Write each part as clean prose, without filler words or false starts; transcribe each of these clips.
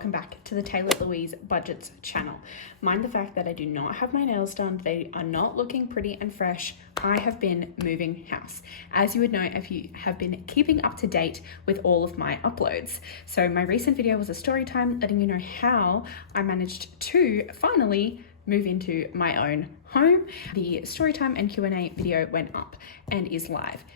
welcome back to the Taylah Louise Budgets channel. Mind the fact that I do not have my nails done. They are not looking pretty and fresh. I have been moving house, as you would know if you have been keeping up to date with all of my uploads. So my recent video was a story time letting you know how I managed to finally move into my own home. The storytime and Q&A video went up and is live.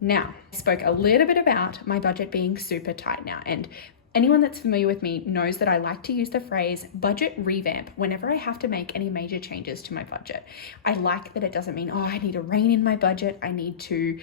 Now, I spoke a little bit about my budget being super tight now, and anyone that's familiar with me knows that I like to use the phrase budget revamp whenever I have to make any major changes to my budget. I like that it doesn't mean, I need to rein in my budget. I need to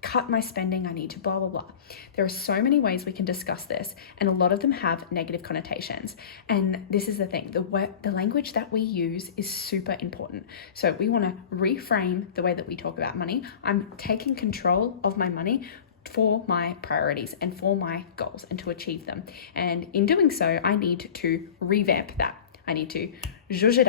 cut my spending. I need to blah, blah, blah. There are so many ways we can discuss this, and a lot of them have negative connotations. And this is the thing, the language that we use is super important. So we want to reframe the way that we talk about money. I'm taking control of my money for my priorities and for my goals and to achieve them. And in doing so, I need to revamp that. I need to zhuzh it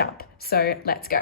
up. So let's go.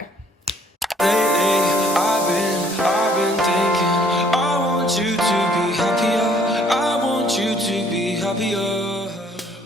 I've been thinking, I want you to be happier. I want you to be happier.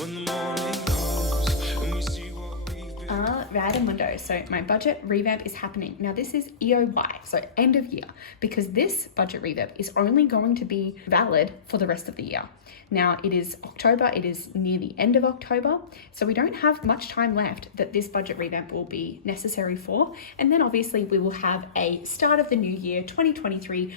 When the morning comes and we see what we've been. Radamundo. So my budget revamp is happening. Now this is EOY, so end of year, because this budget revamp is only going to be valid for the rest of the year. Now it is October, it is near the end of October, so we don't have much time left that this budget revamp will be necessary for. And then obviously we will have a start of the new year, 2023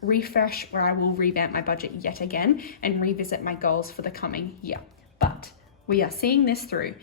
refresh, where I will revamp my budget yet again and revisit my goals for the coming year. But we are seeing this through.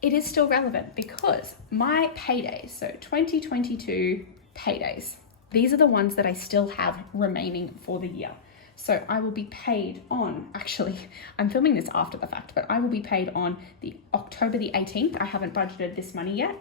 It is still relevant because my paydays, so 2022 paydays, these are the ones that I still have remaining for the year. So I will be paid on, actually, I'm filming this after the fact, but I will be paid on the October the 18th. I haven't budgeted this money yet.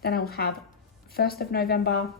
Then I will have 1st of November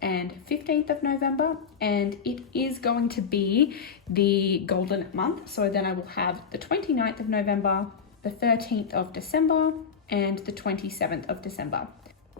and 15th of November, and it is going to be the golden month. So then I will have the 29th of November, the 13th of December, and the 27th of December,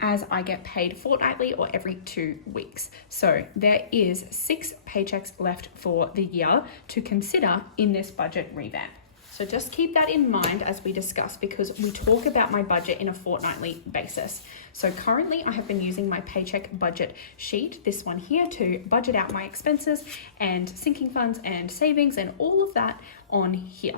as I get paid fortnightly or every 2 weeks. So there is 6 paychecks left for the year to consider in this budget revamp. So just keep that in mind as we discuss, because we talk about my budget in a fortnightly basis. So currently I have been using my paycheck budget sheet, this one here, to budget out my expenses and sinking funds and savings and all of that on here.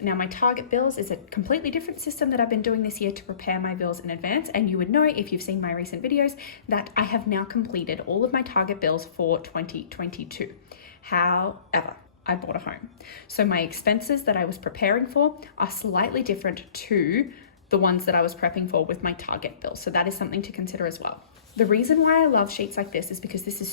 Now my target bills is a completely different system that I've been doing this year to prepare my bills in advance. And you would know if you've seen my recent videos that I have now completed all of my target bills for 2022. However, I bought a home. So my expenses that I was preparing for are slightly different to the ones that I was prepping for with my target bill. So that is something to consider as well. The reason why I love sheets like this is because this is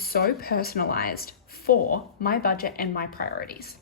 so personalized for my budget and my priorities.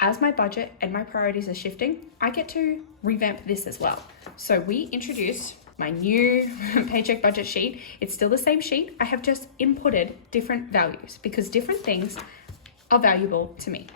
As my budget and my priorities are shifting, I get to revamp this as well. So we introduced my new paycheck budget sheet. It's still the same sheet. I have just inputted different values because different things are valuable to me.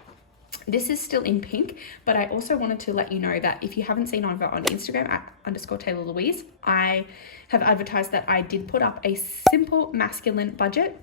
This is still in pink, but I also wanted to let you know that if you haven't seen over on Instagram at _Taylah Louise, I have advertised that I did put up a simple masculine budget.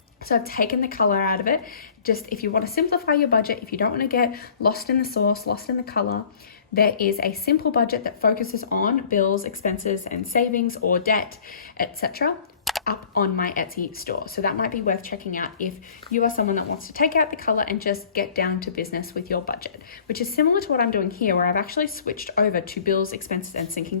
So I've taken the color out of it. Just if you want to simplify your budget, if you don't want to get lost in the sauce, lost in the color, there is a simple budget that focuses on bills, expenses, and savings or debt, etc. up on my Etsy store. So that might be worth checking out if you are someone that wants to take out the color and just get down to business with your budget, which is similar to what I'm doing here, where I've actually switched over to bills, expenses, and sinking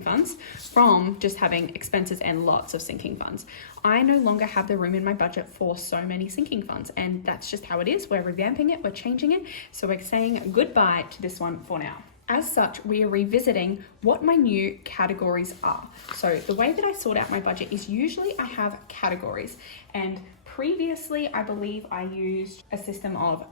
funds from just having expenses and lots of sinking funds. I no longer have the room in my budget for so many sinking funds, and that's just how it is. We're revamping it, we're changing it. So we're saying goodbye to this one for now. As such, we are revisiting what my new categories are. So the way that I sort out my budget is usually I have categories, and previously I believe I used a system of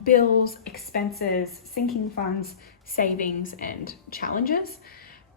bills, expenses, sinking funds, savings, and challenges.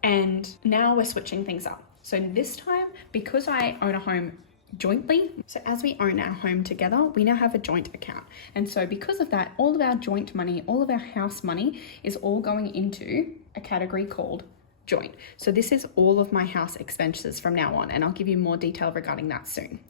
And now we're switching things up. So this time, because I own a home jointly, so as we own our home together, we now have a joint account. And so because of that, all of our joint money, all of our house money is all going into a category called joint. So this is all of my house expenses from now on, and I'll give you more detail regarding that soon.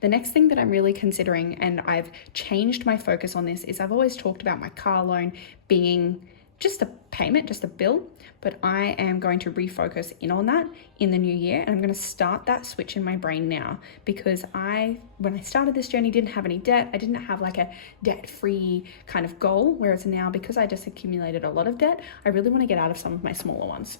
The next thing that I'm really considering, and I've changed my focus on this, is I've always talked about my car loan being just a payment, just a bill, but I am going to refocus in on that in the new year. And I'm going to start that switch in my brain now, because when I started this journey, didn't have any debt. I didn't have like a debt-free kind of goal, whereas now, because I just accumulated a lot of debt, I really want to get out of some of my smaller ones.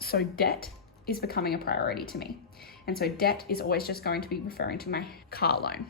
So debt is becoming a priority to me. And so debt is always just going to be referring to my car loan.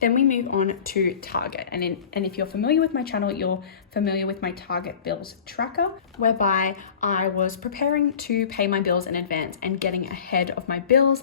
Then we move on to Target. And if you're familiar with my channel, you're familiar with my Target bills tracker, whereby I was preparing to pay my bills in advance and getting ahead of my bills.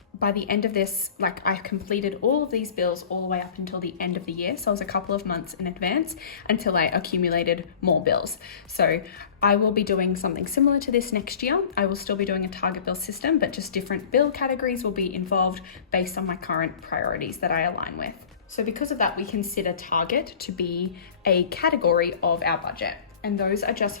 By the end of this, I completed all of these bills all the way up until the end of the year. So I was a couple of months in advance until I accumulated more bills. So I will be doing something similar to this next year. I will still be doing a Target bill system, but just different bill categories will be involved based on my current priorities that I align with. So because of that, we consider Target to be a category of our budget, and those are just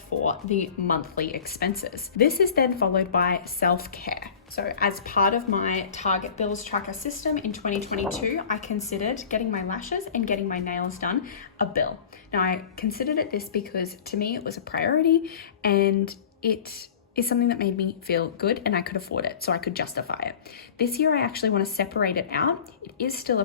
for the monthly expenses. This is then followed by self-care. So as part of my Target bills tracker system in 2022, I considered getting my lashes and getting my nails done a bill. Now, I considered it this because to me it was a priority, and it is something that made me feel good and I could afford it, so I could justify it. This year I actually want to separate it out. It is still a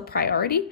priority,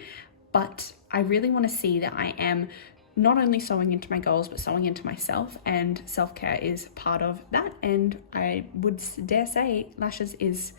but I really want to see that I am not only sewing into my goals, but sewing into myself, and self-care is part of that. And I would dare say lashes is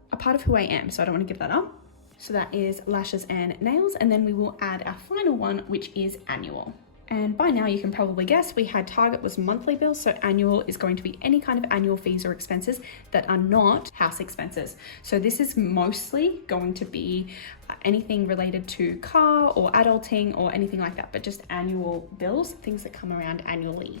a part of who I am, so I don't want to give that up. So that is lashes and nails. And then we will add our final one, which is annual. And by now you can probably guess we had Target was monthly bills, so annual is going to be any kind of annual fees or expenses that are not house expenses. So this is mostly going to be anything related to car or adulting or anything like that, but just annual bills, things that come around annually.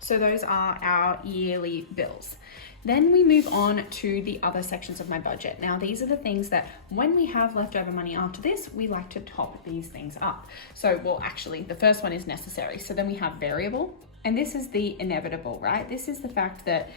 So those are our yearly bills. Then we move on to the other sections of my budget. Now, these are the things that when we have leftover money after this, we like to top these things up. So, well, actually, the first one is necessary. So then we have variable, and this is the inevitable, right? This is the fact that,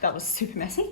that was super messy.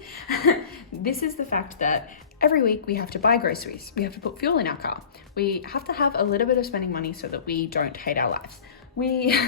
This is the fact that every week we have to buy groceries. We have to put fuel in our car. We have to have a little bit of spending money so that we don't hate our lives. We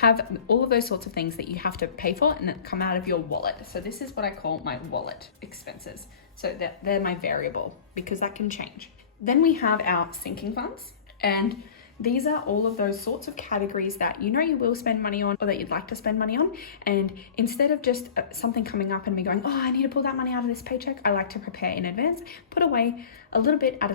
have all of those sorts of things that you have to pay for and that come out of your wallet. So this is what I call my wallet expenses. So they're my variable, because that can change. Then we have our sinking funds, and these are all of those sorts of categories that you know you will spend money on, or that you'd like to spend money on. And instead of just something coming up and me going, oh, I need to pull that money out of this paycheck, I like to prepare in advance, put away a little bit at a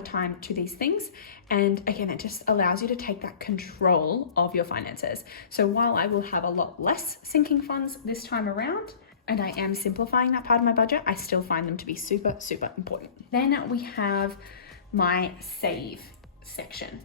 time to these things. And again, it just allows you to take that control of your finances. So while I will have a lot less sinking funds this time around, and I am simplifying that part of my budget, I still find them to be super, super important. Then we have my save section.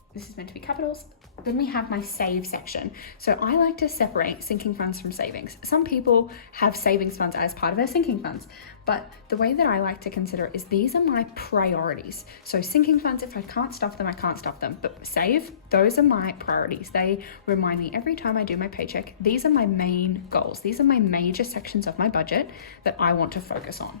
This is meant to be capitals. Then we have my save section. So I like to separate sinking funds from savings. Some people have savings funds as part of their sinking funds, but the way that I like to consider it is these are my priorities. So sinking funds, if I can't stuff them, I can't stuff them. But save, those are my priorities. They remind me every time I do my paycheck, these are my main goals. These are my major sections of my budget that I want to focus on.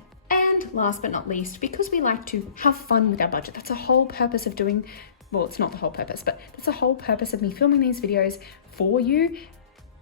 And last but not least, because we like to have fun with our budget, that's the whole purpose of doing, well, it's not the whole purpose, but that's the whole purpose of me filming these videos for you,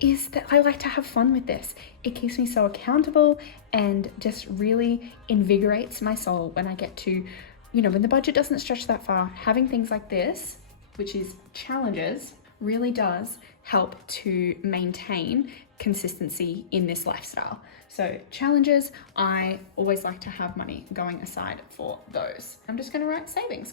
is that I like to have fun with this. It keeps me so accountable and just really invigorates my soul when I get to, when the budget doesn't stretch that far, having things like this, which is challenges, really does help to maintain consistency in this lifestyle. So challenges, I always like to have money going aside for those. I'm just going to write savings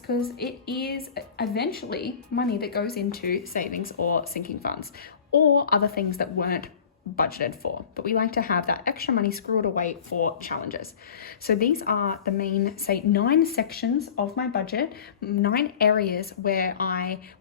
because it is eventually money that goes into savings or sinking funds or other things that weren't budgeted for, but we like to have that extra money squirreled away for challenges. So these are the main, 9 sections of my budget, 9 areas where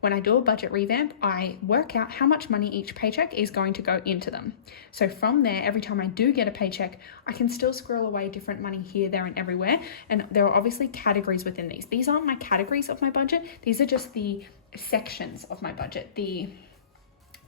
when I do a budget revamp, I work out how much money each paycheck is going to go into them. So from there, every time I do get a paycheck, I can still squirrel away different money here, there, and everywhere. And there are obviously categories within these. These aren't my categories of my budget. These are just the sections of my budget.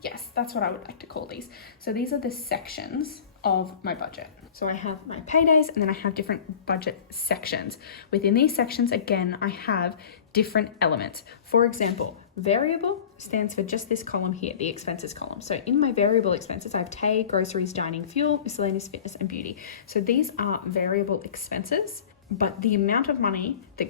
Yes, that's what I would like to call these. So these are the sections of my budget. So I have my paydays and then I have different budget sections. Within these sections, again, I have different elements. For example, variable, stands for just this column here, the expenses column. So in my variable expenses, I have Tay, groceries, dining, fuel, miscellaneous, fitness, and beauty. So these are variable expenses, but the amount of money that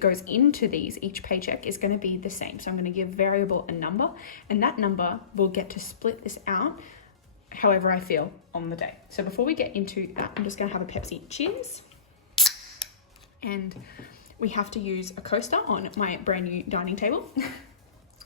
goes into these each paycheck is going to be the same. So I'm going to give variable a number, and that number will get to split this out however I feel on the day. So before we get into that, I'm just going to have a Pepsi. Cheers. And we have to use a coaster on my brand new dining table.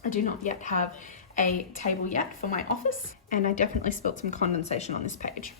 I do not yet have a table yet for my office, and I definitely spilt some condensation on this page.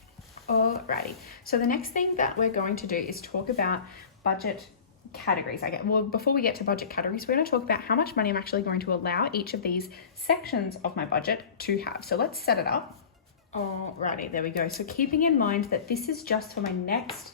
Alrighty, so the next thing that we're going to do is talk about budget categories. Well, before we get to budget categories, we're going to talk about how much money I'm actually going to allow each of these sections of my budget to have. So let's set it up. Alrighty, there we go. So keeping in mind that this is just for my next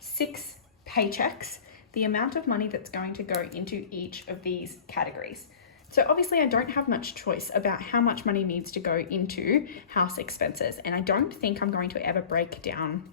6 paychecks, the amount of money that's going to go into each of these categories. So obviously I don't have much choice about how much money needs to go into house expenses. And I don't think I'm going to ever break down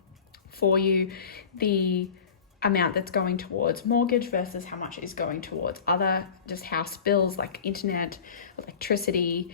for you the amount that's going towards mortgage versus how much is going towards other just house bills like internet, electricity,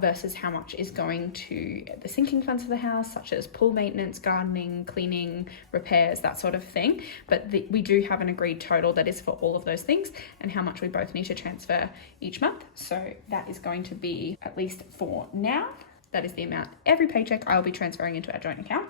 versus how much is going to the sinking funds for the house, such as pool maintenance, gardening, cleaning, repairs, that sort of thing. But we do have an agreed total that is for all of those things and how much we both need to transfer each month. So that is going to be, at least for now, that is the amount every paycheck I'll be transferring into our joint account.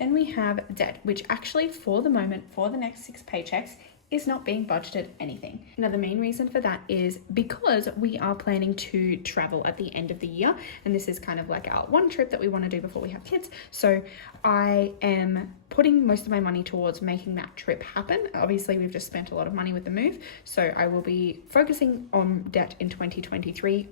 Then we have debt, which actually for the moment, for the next 6 paychecks, is not being budgeted anything. Now, the main reason for that is because we are planning to travel at the end of the year, and this is kind of like our one trip that we want to do before we have kids. So I am putting most of my money towards making that trip happen. Obviously, we've just spent a lot of money with the move, so I will be focusing on debt in 2023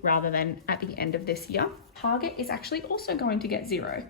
rather than at the end of this year. Target is actually also going to get 0.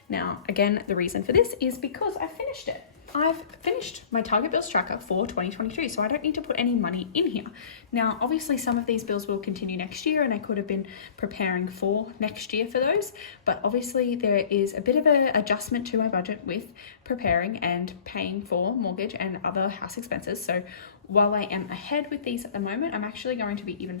Now, again, the reason for this is because I finished it. I've finished my Target bills tracker for 2022, so I don't need to put any money in here. Now, obviously some of these bills will continue next year, and I could have been preparing for next year for those, but obviously there is a bit of an adjustment to my budget with preparing and paying for mortgage and other house expenses. So while I am ahead with these at the moment, I'm actually going to be even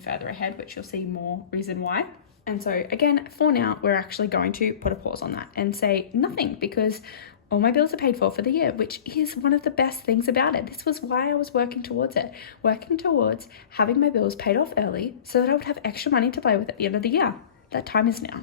further ahead, which you'll see more reason why. And so again, for now, we're actually going to put a pause on that and say nothing, because all my bills are paid for the year, which is one of the best things about it. This was why I was working towards it, working towards having my bills paid off early so that I would have extra money to play with at the end of the year. That time is now.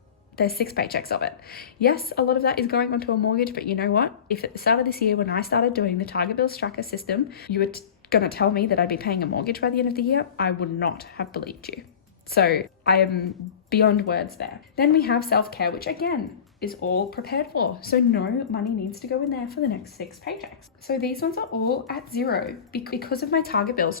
There's 6 paychecks of it. Yes, a lot of that is going onto a mortgage, but you know what? If at the start of this year, when I started doing the Target bills tracker system, you were going to tell me that I'd be paying a mortgage by the end of the year, I would not have believed you. So I am beyond words there. Then we have self-care, which again, is all prepared for. So no money needs to go in there for the next 6 paychecks. So these ones are all at 0 because of my Target bills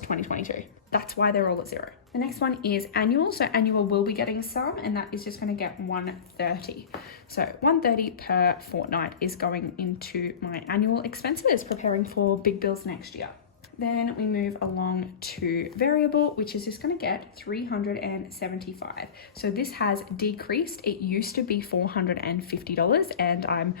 2022. That's why they're all at 0. The next one is annual. So annual will be getting some, and that is just going to get $130. So $130 per fortnight is going into my annual expenses, preparing for big bills next year. Then we move along to variable, which is just going to get $375. So this has decreased. It used to be $450, and I'm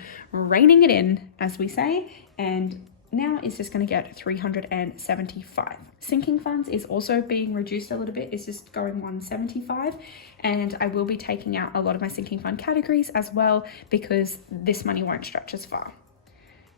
reining it in, as we say, and now it's just going to get $375. Sinking funds is also being reduced a little bit. It's just going $175, and I will be taking out a lot of my sinking fund categories as well, because this money won't stretch as far.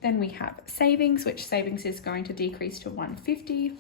Then we have savings, which savings is going to decrease to $150.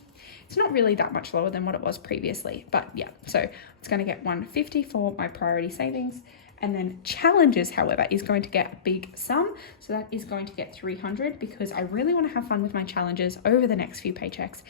It's not really that much lower than what it was previously, but yeah, so it's going to get $150 for my priority savings. And then challenges, however, is going to get a big sum. So that is going to get $300, because I really want to have fun with my challenges over the next few paychecks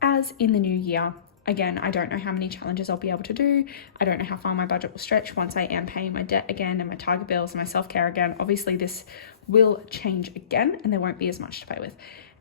as in the new year. Again, I don't know how many challenges I'll be able to do. I don't know how far my budget will stretch once I am paying my debt again and my Target bills and my self-care again. Obviously, this will change again and there won't be as much to play with.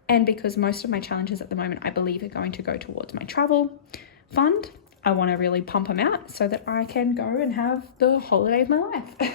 And because most of my challenges at the moment, I believe, are going to go towards my travel fund, I want to really pump them out so that I can go and have the holiday of my life.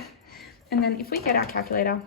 And then if we get our calculator,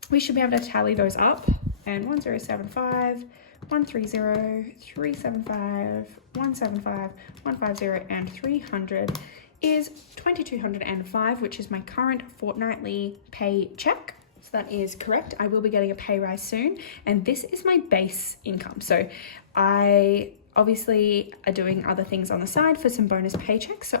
we should be able to tally those up. And 1075, 130, 375, 175, 150, and 300 is 2,205, which is my current fortnightly pay check. So that is correct. I will be getting a pay rise soon, and this is my base income. So I obviously are doing other things on the side for some bonus paychecks. So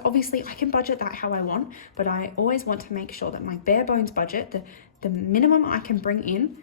obviously I can budget that how I want, but I always want to make sure that my bare bones budget, the minimum I can bring in,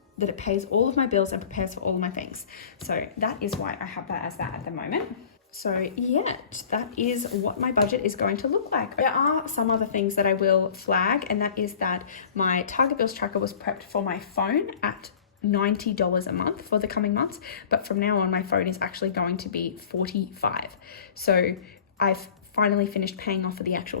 that it pays all of my bills and prepares for all of my things. So that is why I have that as that at the moment. So yeah, that is what my budget is going to look like. There are some other things that I will flag, and that is that my Target Bills tracker was prepped for my phone at $90 a month for the coming months, but from now on my phone is actually going to be $45. So I've finally finished paying off for the actual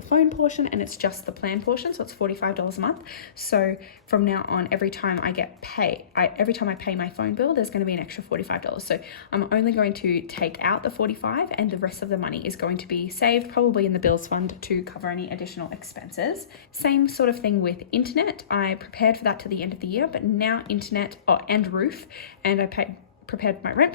phone portion, and it's just the plan portion, so it's $45 a month. So from now on, every time I pay my phone bill, there's going to be an extra $45. So I'm only going to take out the $45, and the rest of the money is going to be saved probably in the bills fund to cover any additional expenses. Same sort of thing with internet. I prepared for that to the end of the year, but now internet and roof, and I prepared my rent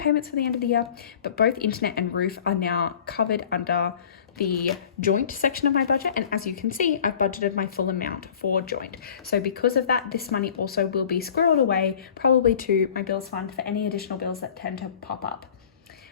payments for the end of the year, but both internet and roof are now covered under the joint section of my budget, and as you can see, I've budgeted my full amount for joint. So because of that, this money also will be squirreled away probably to my bills fund for any additional bills that tend to pop up.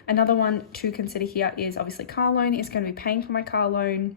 Another one to consider here is obviously car loan. Is going to be paying for my car loan.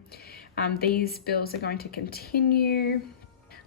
These bills are going to continue.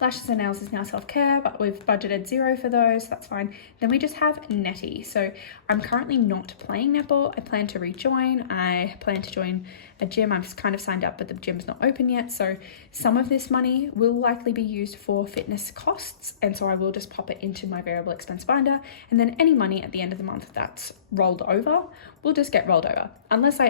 Lashes and nails is now self-care, but we've budgeted $0 for those, so that's fine. Then we just have netty. So I'm currently not playing netball. I plan to rejoin. I plan to join a gym. I've kind of signed up, but the gym's not open yet. So some of this money will likely be used for fitness costs, and so I will just pop it into my variable expense binder. And then any money at the end of the month that's rolled over will just get rolled over, unless I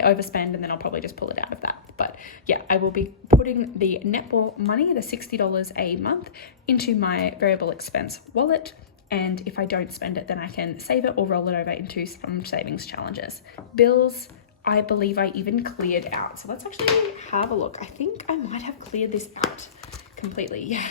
overspend, and then I'll probably just pull it out of that. But yeah, I will be putting the netball money, the $60 a month, into my variable expense wallet. And if I don't spend it, then I can save it or roll it over into some savings challenges. Bills, I believe I even cleared out. So let's actually have a look. I think I might have cleared this out completely. Yeah.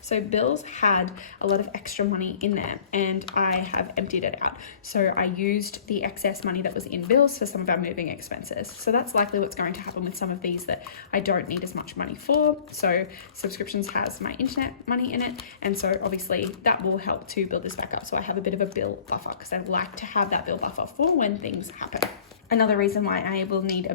So bills had a lot of extra money in there, and I have emptied it out. So I used the excess money that was in bills for some of our moving expenses. So that's likely what's going to happen with some of these that I don't need as much money for. So subscriptions has my internet money in it, and so obviously that will help to build this back up. So I have a bit of a bill buffer because I like to have that bill buffer for when things happen. Another reason why I will need a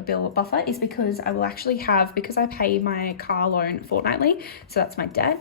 bill buffer is because I will actually have, because I pay my car loan fortnightly, so that's my debt,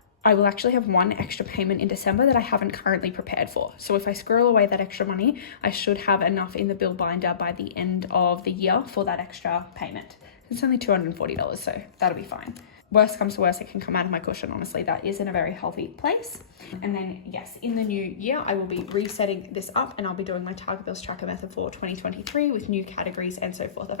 I will actually have one extra payment in December that I haven't currently prepared for. So if I squirrel away that extra money, I should have enough in the bill binder by the end of the year for that extra payment. It's only $240, so that'll be fine. Worst comes to worst, it can come out of my cushion. Honestly, that is in a very healthy place. And then yes, in the new year, I will be resetting this up, and I'll be doing my Target Bills tracker method for 2023 with new categories and so forth. I've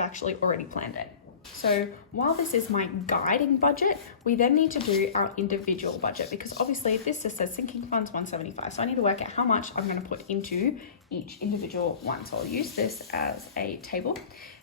actually already planned it. So while this is my guiding budget, we then need to do our individual budget, because obviously this just says sinking funds $175. So I need to work out how much I'm going to put into each individual one. So I'll use this as a table,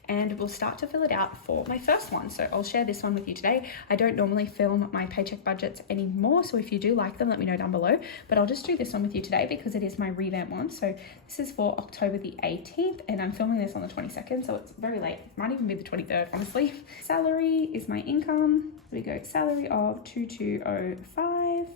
and we'll start to fill it out for my first one. So I'll share this one with you today. I don't normally film my paycheck budgets anymore, so if you do like them, let me know down below. But I'll just do this one with you today because it is my revamp one. So this is for October the 18th, and I'm filming this on the 22nd, so it's very late. It might even be the 23rd, honestly. Salary is my income. We go salary of 2205,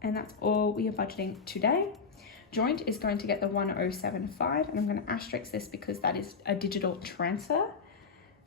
and that's all we are budgeting today. Joint is going to get the 1075, and I'm going to asterisk this because that is a digital transfer.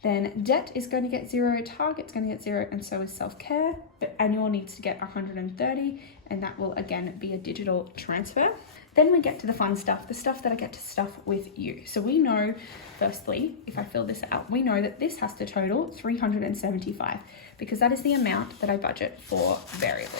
Then debt is going to get $0, Target's going to get $0, and so is self-care. But annual needs to get 130, and that will again be a digital transfer. Then we get to the fun stuff, the stuff that I get to stuff with you. So we know, firstly, if I fill this out, we know that this has to total 375 because that is the amount that I budget for variable.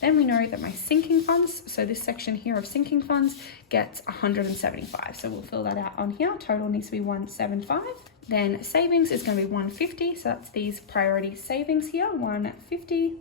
Then we know that my sinking funds, so this section here of sinking funds, gets 175. So we'll fill that out on here. Total needs to be 175. Then savings is going to be 150. So that's these priority savings here, 150,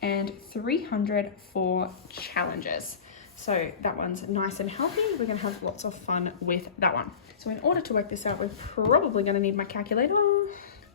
and 300 for challenges. So that one's nice and healthy. We're going to have lots of fun with that one. So in order to work this out, we're probably going to need my calculator.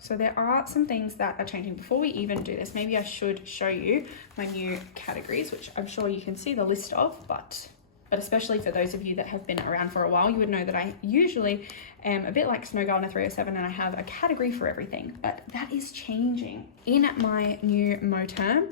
So there are some things that are changing. Before we even do this, maybe I should show you my new categories, which I'm sure you can see the list of, but especially for those of you that have been around for a while, you would know that I usually am a bit like Snow Girl in a 307, and I have a category for everything, but that is changing. In my new Mo term,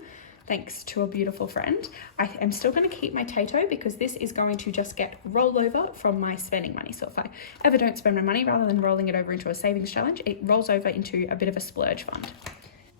thanks to a beautiful friend. I am still going to keep my Tato because this is going to just get rollover from my spending money. So if I ever don't spend my money, rather than rolling it over into a savings challenge, it rolls over into a bit of a splurge fund.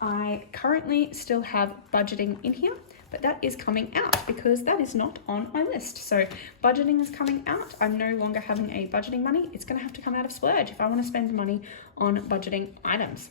I currently still have budgeting in here, but that is coming out because that is not on my list. So budgeting is coming out. I'm no longer having a budgeting money. It's going to have to come out of splurge if I want to spend money on budgeting items.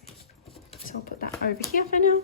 So I'll put that over here for now.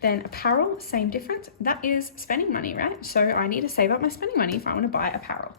Then apparel, same difference. That is spending money, right? So I need to save up my spending money if I want to buy apparel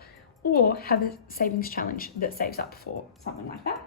or have a savings challenge that saves up for something like that.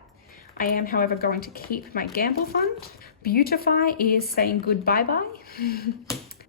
I am, however, going to keep my gamble fund. Beautify is saying goodbye-bye.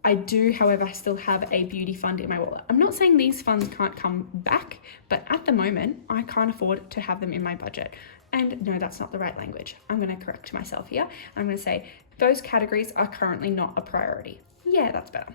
I do, however, still have a beauty fund in my wallet. I'm not saying these funds can't come back, but at the moment, I can't afford to have them in my budget. And no, that's not the right language. I'm going to correct myself here. I'm going to say those categories are currently not a priority. Yeah, that's better.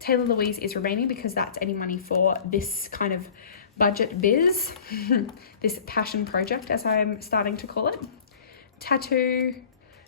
Taylah Louise is remaining because that's any money for this kind of budget biz, this passion project, as I'm starting to call it. Tattoo,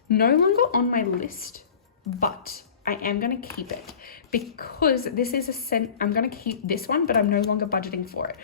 no longer on my list, but I am going to keep it because this is I'm going to keep this one, but I'm no longer budgeting for it.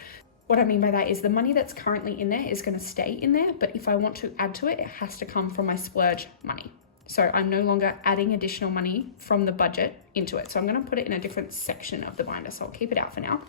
What I mean by that is the money that's currently in there is going to stay in there, but if I want to add to it, it has to come from my splurge money. So I'm no longer adding additional money from the budget into it. So I'm going to put it in a different section of the binder. So I'll keep it out for now.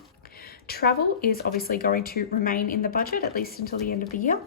Travel is obviously going to remain in the budget, at least until the end of the year.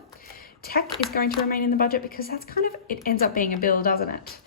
Tech is going to remain in the budget because that's kind of, it ends up being a bill, doesn't it?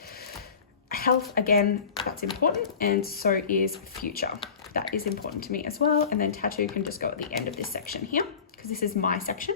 Health, again, that's important, and so is future. That is important to me as well. And then tattoo can just go at the end of this section here because this is my section.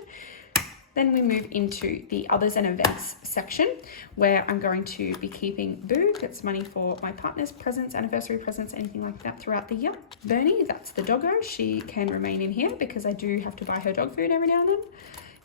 Then we move into the others and events section where I'm going to be keeping Boo. That's money for my partner's presents, anniversary presents, anything like that throughout the year. Bernie, that's the doggo. She can remain in here because I do have to buy her dog food every now and then.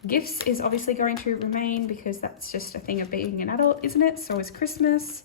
Gifts is obviously going to remain because that's just a thing of being an adult, isn't it? So is Christmas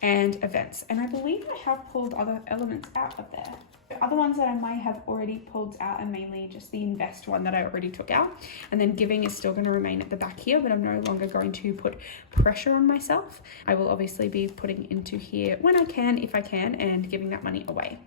and events. And I believe I have pulled other elements out of there. The other ones that I might have already pulled out are mainly just the invest one that I already took out. And then giving is still going to remain at the back here, but I'm no longer going to put pressure on myself. I will obviously be putting into here when I can, if I can, and giving that money away.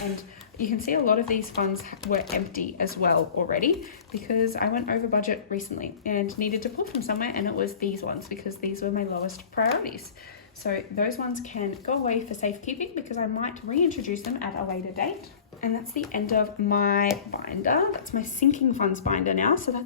And you can see a lot of these funds were empty as well already because I went over budget recently and needed to pull from somewhere, and it was these ones because these were my lowest priorities. So those ones can go away for safekeeping because I might reintroduce them at a later date. And that's the end of my binder. That's my sinking funds binder now. So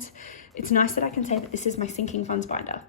it's nice that I can say that this is my sinking funds binder.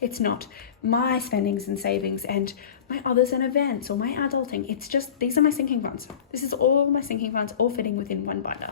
It's not my spendings and savings and my others and events or my adulting. It's just, these are my sinking funds. This is all my sinking funds, all fitting within one binder.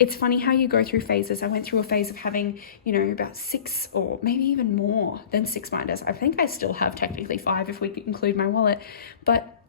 It's funny how you go through phases. I went through a phase of having, about 6 or maybe even more than 6 binders. I think I still have technically 5 if we include my wallet, but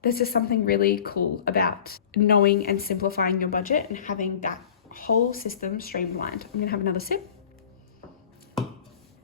there's just something really cool about knowing and simplifying your budget and having that whole system streamlined. I'm gonna have another sip.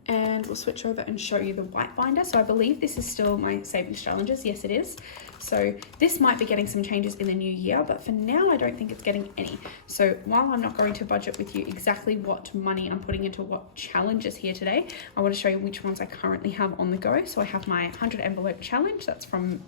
And we'll switch over and show you the white binder. So I believe this is still my savings challenges. Yes, it is. So this might be getting some changes in the new year, but for now, I don't think it's getting any. So while I'm not going to budget with you exactly what money I'm putting into what challenges here today, I want to show you which ones I currently have on the go. So I have my 100 envelope challenge. That's from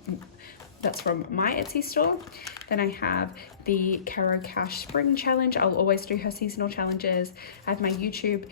my Etsy store. Then I have the Caro Cash Spring Challenge. I'll always do her seasonal challenges. I have my YouTube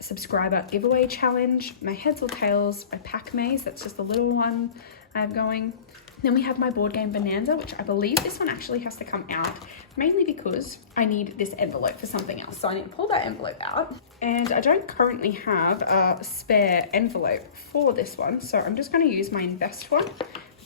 subscriber giveaway challenge, my heads or tails, my pack maze, that's just a little one I have going. Then we have my board game bonanza, which I believe this one actually has to come out, mainly because I need this envelope for something else. So I need to pull that envelope out. And I don't currently have a spare envelope for this one. So I'm just going to use my invest one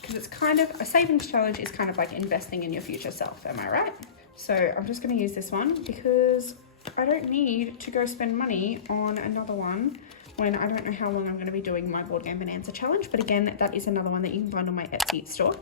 because it's kind of, a savings challenge is kind of like investing in your future self, am I right? So I'm just going to use this one because I don't need to go spend money on another one when I don't know how long I'm going to be doing my board game bonanza challenge. But again, that is another one that you can find on my Etsy store.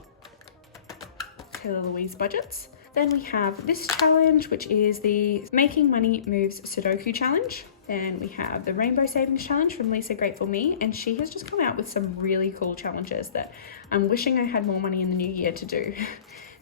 Taylah Louise budgets. Then we have this challenge, which is the Making Money Moves Sudoku challenge. Then we have the Rainbow Savings Challenge from Lisa Grateful Me, and she has just come out with some really cool challenges that I'm wishing I had more money in the new year to do.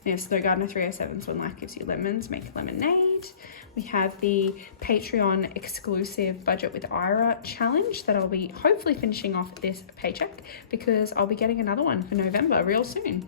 We have Snow Gardener 307's When Life Gives You Lemons, Make Lemonade. We have the Patreon exclusive Budget with Ira challenge that I'll be hopefully finishing off this paycheck because I'll be getting another one for November real soon.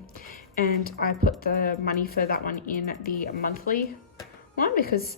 and I put the money for that one in the monthly one because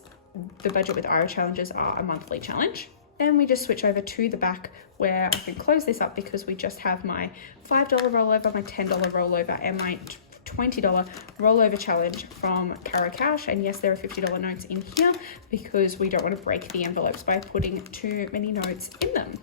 the budget with IO challenges are a monthly challenge. Then we just switch over to the back where I can close this up because we just have my $5 rollover, my $10 rollover, and my $20 rollover challenge from Caro Cash. And yes, there are $50 notes in here because we don't want to break the envelopes by putting too many notes in them.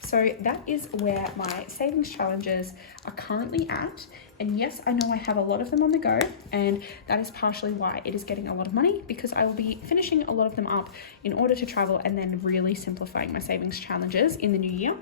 So that is where my savings challenges are currently at. And yes, I know I have a lot of them on the go, and that is partially why it is getting a lot of money, because I will be finishing a lot of them up in order to travel and then really simplifying my savings challenges in the new year.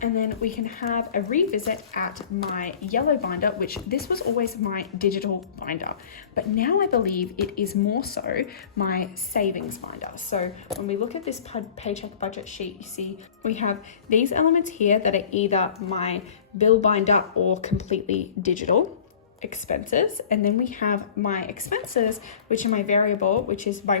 And then we can have a revisit at my yellow binder, which this was always my digital binder, but now I believe it is more so my savings binder. So when we look at this paycheck budget sheet, you see we have these elements here that are either my bill binder or completely digital expenses, and then we have my expenses, which are my variable, which is my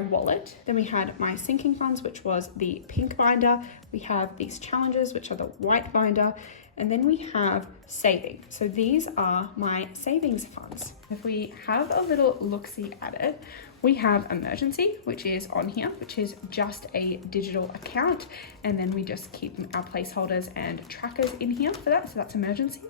wallet. Then we had my sinking funds, which was the pink binder. We have these challenges, which are the white binder, and then we have saving. So these are my savings funds. If we have a little look-see at it, we have emergency, which is on here, which is just a digital account, and then we just keep our placeholders and trackers in here for that, so that's emergency.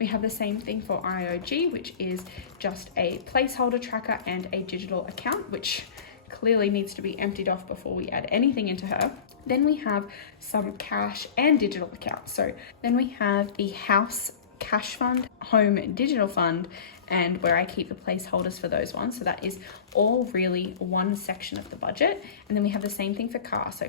We have the same thing for IOG, which is just a placeholder tracker and a digital account, which clearly needs to be emptied off before we add anything into her. Then we have some cash and digital accounts. So then we have the house cash fund, home digital fund, and where I keep the placeholders for those ones. So that is all really one section of the budget. And then we have the same thing for car. So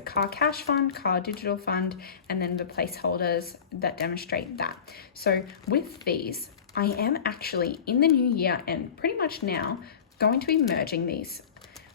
car cash fund, car digital fund, and then the placeholders that demonstrate that. So with these, I am actually in the new year and pretty much now going to be merging these.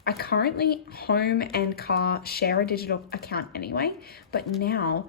I currently home and car share a digital account anyway, but now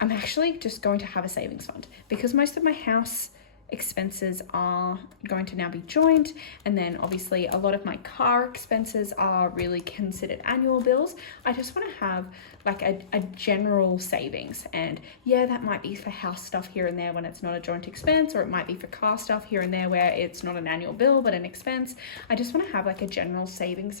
I'm actually just going to have a savings fund because most of my house expenses are going to now be joined, and then obviously a lot of my car expenses are really considered annual bills. I just want to have like a general savings, and yeah, that might be for house stuff here and there when it's not a joint expense, or it might be for car stuff here and there where it's not an annual bill but an expense. I just want to have like a general savings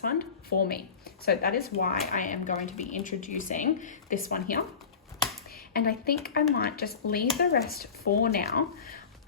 fund for me. So that is why I am going to be introducing this one here, and I think I might just leave the rest for now.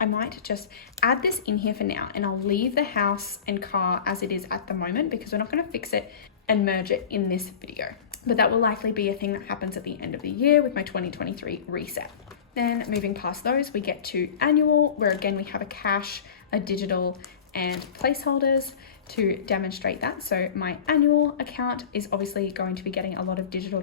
I might just add this in here for now, and I'll leave the house and car as it is at the moment because we're not going to fix it and merge it in this video. But that will likely be a thing that happens at the end of the year with my 2023 reset. Then moving past those, we get to annual, where again we have a cash, a digital, and placeholders to demonstrate that. So my annual account is obviously going to be getting a lot of digital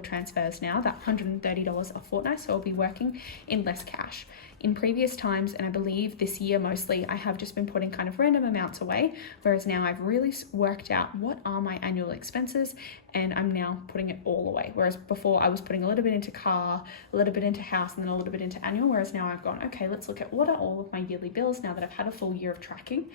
transfers now, that $130 a fortnight, so I'll be working in less cash. In previous times, and I believe this year mostly, I have just been putting kind of random amounts away, whereas now I've really worked out what are my annual expenses, and I'm now putting it all away. Whereas before I was putting a little bit into car, a little bit into house, and then a little bit into annual, whereas now I've gone, okay, let's look at what are all of my yearly bills now that I've had a full year of tracking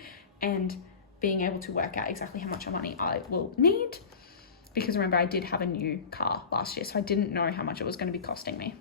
and being able to work out exactly how much money I will need. Because remember, I did have a new car last year, so I didn't know how much it was going to be costing me.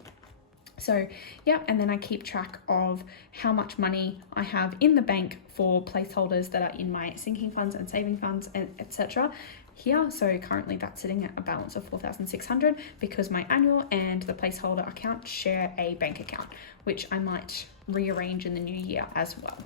So yeah, and then I keep track of how much money I have in the bank for placeholders that are in my sinking funds and saving funds, and etc. here. So currently that's sitting at a balance of $4,600 because my annual and the placeholder account share a bank account, which I might rearrange in the new year as well,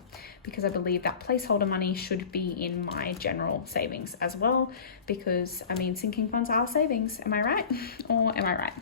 because I believe that placeholder money should be in my general savings as well, because I mean, sinking funds are savings, am I right? Or am I right?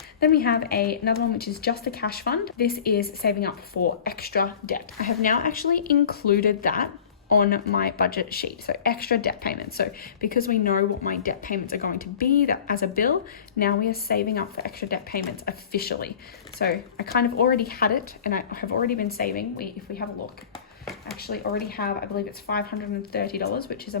Then we have another one, which is just a cash fund. This is saving up for extra debt. I have now actually included that on my budget sheet. So extra debt payments. So because we know what my debt payments are going to be that as a bill, now we are saving up for extra debt payments officially. So I kind of already had it, and I have already been saving. If we have a look, I actually already have, I believe it's $530, which is a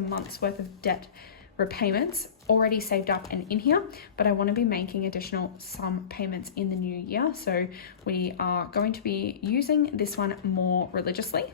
month's worth of debt repayments already saved up and in here, but I want to be making additional sum payments in the new year. So we are going to be using this one more religiously.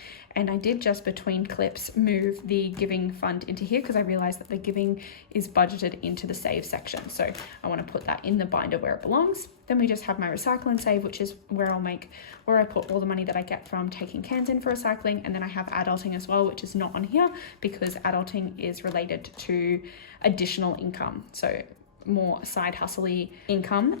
And I did just between clips move the giving fund into here because I realized that the giving is budgeted into the save section. So I want to put that in the binder where it belongs. Then we just have my recycle and save, which is where I put all the money that I get from taking cans in for recycling. And then I have adulting as well, which is not on here because adulting is related to additional income. So more side hustle-y income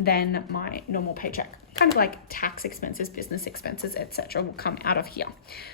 than my normal paycheck. Kind of like tax expenses, business expenses, etc. will come out of here.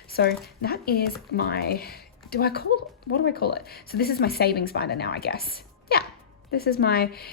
So that is my, what do I call it? So this is my savings binder now, I guess. Yeah, this is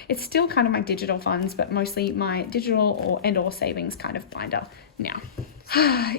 it's still kind of my digital funds, but mostly my digital or savings kind of binder now.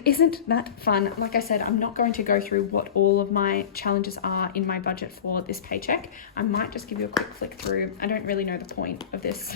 Isn't that fun? Like I said, I'm not going to go through what all of my challenges are in my budget for this paycheck. I might just give you a quick flick through. I don't really know the point of this,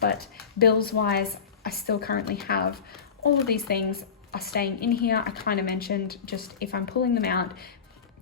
but bills wise, I still currently have all of these things are staying in here. I kind of mentioned just if I'm pulling them out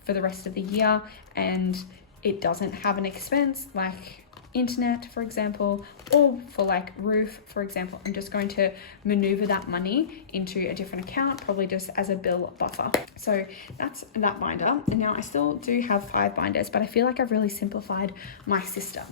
for the rest of the year and it doesn't have an expense like internet, for example, or for like roof, for example, I'm just going to maneuver that money into a different account, probably just as a bill buffer. So that's that binder. And now I still do have 5 binders, but I feel like I've really simplified my system.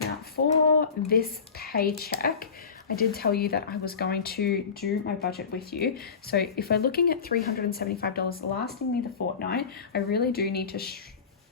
Now for this paycheck, I did tell you that I was going to do my budget with you. So if we're looking at $375 lasting me the fortnight, I really do need to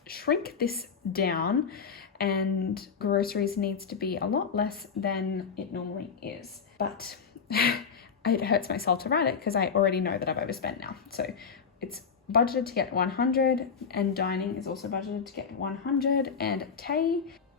shrink this down, and groceries needs to be a lot less than it normally is. But it hurts my soul to write it because I already know that I've overspent now. So it's budgeted to get 100 and dining is also budgeted to get 100 and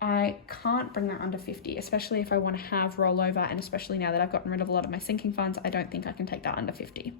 I can't bring that under 50, especially if I want to have rollover, and especially now that I've gotten rid of a lot of my sinking funds, I don't think I can take that under 50.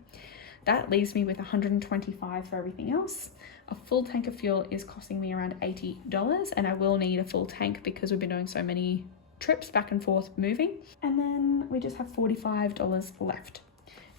That leaves me with 125 for everything else. A full tank of fuel is costing me around $80, and I will need a full tank because we've been doing so many trips back and forth moving. And then we just have $45 left.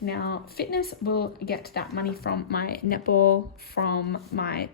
Now, fitness will get that money from my netball, from my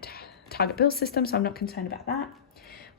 Target bill system, so I'm not concerned about that.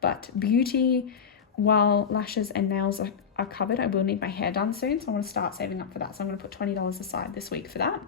But beauty, while lashes and nails are covered, I will need my hair done soon, so I want to start saving up for that. So I'm going to put $20 aside this week for that.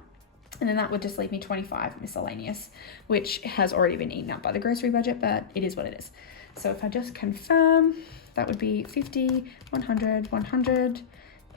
And then that would just leave me 25 miscellaneous, which has already been eaten up by the grocery budget, but it is what it is. So if I just confirm, that would be 50, 100, 100,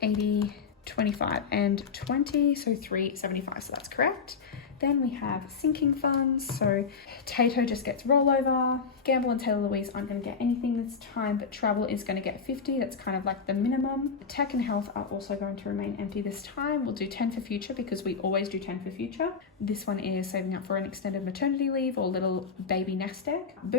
80, 25, and 20, so 375, so that's correct. Then we have sinking funds, so Tato just gets rollover. Gamble and Taylah Louise aren't going to get anything this time, but travel is going to get 50. That's kind of like the minimum. Tech and health are also going to remain empty this time. We'll do 10 for future because we always do 10 for future. This one is saving up for an extended maternity leave or little baby nest egg. Boo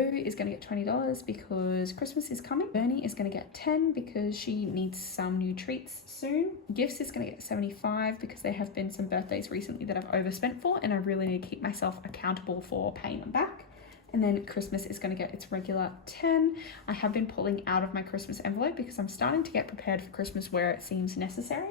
is going to get $20 because Christmas is coming. Bernie is going to get 10 because she needs some new treats soon. Gifts is going to get 75 because there have been some birthdays recently that I've overspent for, and I really need to keep myself accountable for paying them back. And then Christmas is going to get its regular 10. I have been pulling out of my Christmas envelope because I'm starting to get prepared for Christmas where it seems necessary.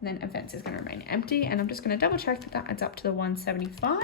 And then events is going to remain empty, and I'm just going to double check that that adds up to the 175.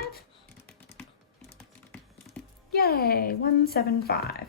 Yay, 175.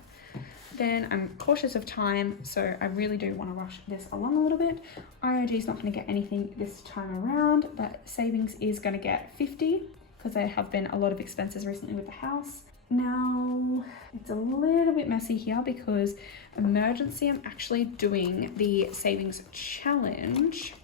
Then I'm cautious of time, so I really do want to rush this along a little bit. IOG is not going to get anything this time around, but savings is going to get 50 because there have been a lot of expenses recently with the house. Now, it's a little bit messy here because emergency, I'm actually doing the savings challenge,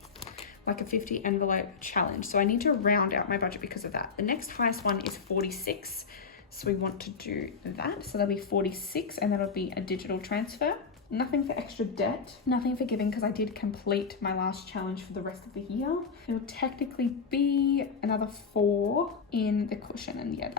like a 50 envelope challenge. So I need to round out my budget because of that. The next highest one is 46. So we want to do that. So that'll be 46, and that'll be a digital transfer. Nothing for extra debt, nothing for giving because I did complete my last challenge for the rest of the year. It'll technically be another 4 in the cushion, and yeah,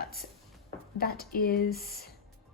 that is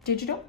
digital.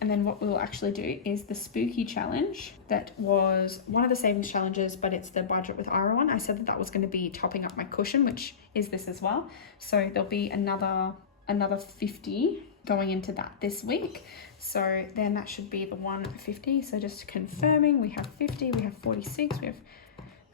And then what we'll actually do is the spooky challenge. That was one of the savings challenges, but it's the budget with Ira one. I said that was going to be topping up my cushion, which is this as well. So there'll be another 50 going into that this week. So then that should be the 150. So just confirming, we have 50, we have 46, we have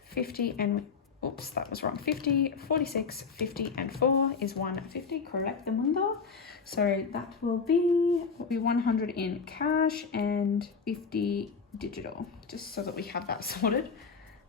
50, and oops, that was wrong. 50, 46, 50, and 4 is 150. Correct the mundo. So that will be 100 in cash and 50 digital, just so that we have that sorted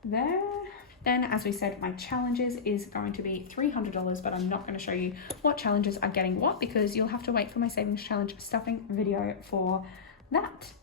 there. Then, as we said, my challenges is going to be $300, but I'm not going to show you what challenges are getting what because you'll have to wait for my savings challenge stuffing video for that.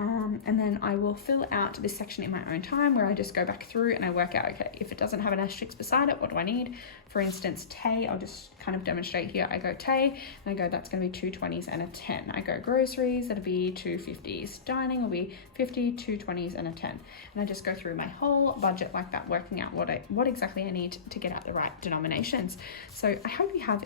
And then I will fill out this section in my own time where I just go back through and I work out, okay, if it doesn't have an asterisk beside it, what do I need? For instance, Tay, I'll just kind of demonstrate here. I go Tay and I go, that's going to be 2 20s and a 10. I go groceries, that'll be 2 50s. Dining will be 50, 2 20s and a 10. And I just go through my whole budget like that, working out what exactly I need to get out the right denominations. So I hope you have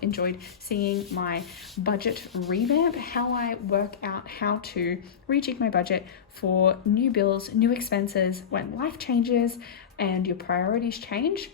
enjoyed seeing my budget revamp, how I work out how to rejig my budget for new bills, new expenses. When life changes and your priorities change,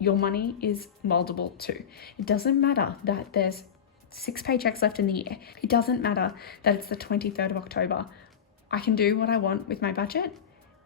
your money is moldable too. It doesn't matter that there's 6 paychecks left in the year. It doesn't matter that it's the 23rd of October. I can do what I want with my budget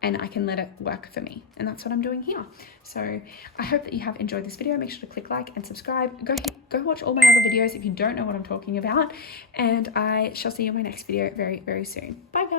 and I can let it work for me. And that's what I'm doing here. So I hope that you have enjoyed this video. Make sure to click like and subscribe. Go watch all my other videos if you don't know what I'm talking about. And I shall see you in my next video very, very soon. Bye guys.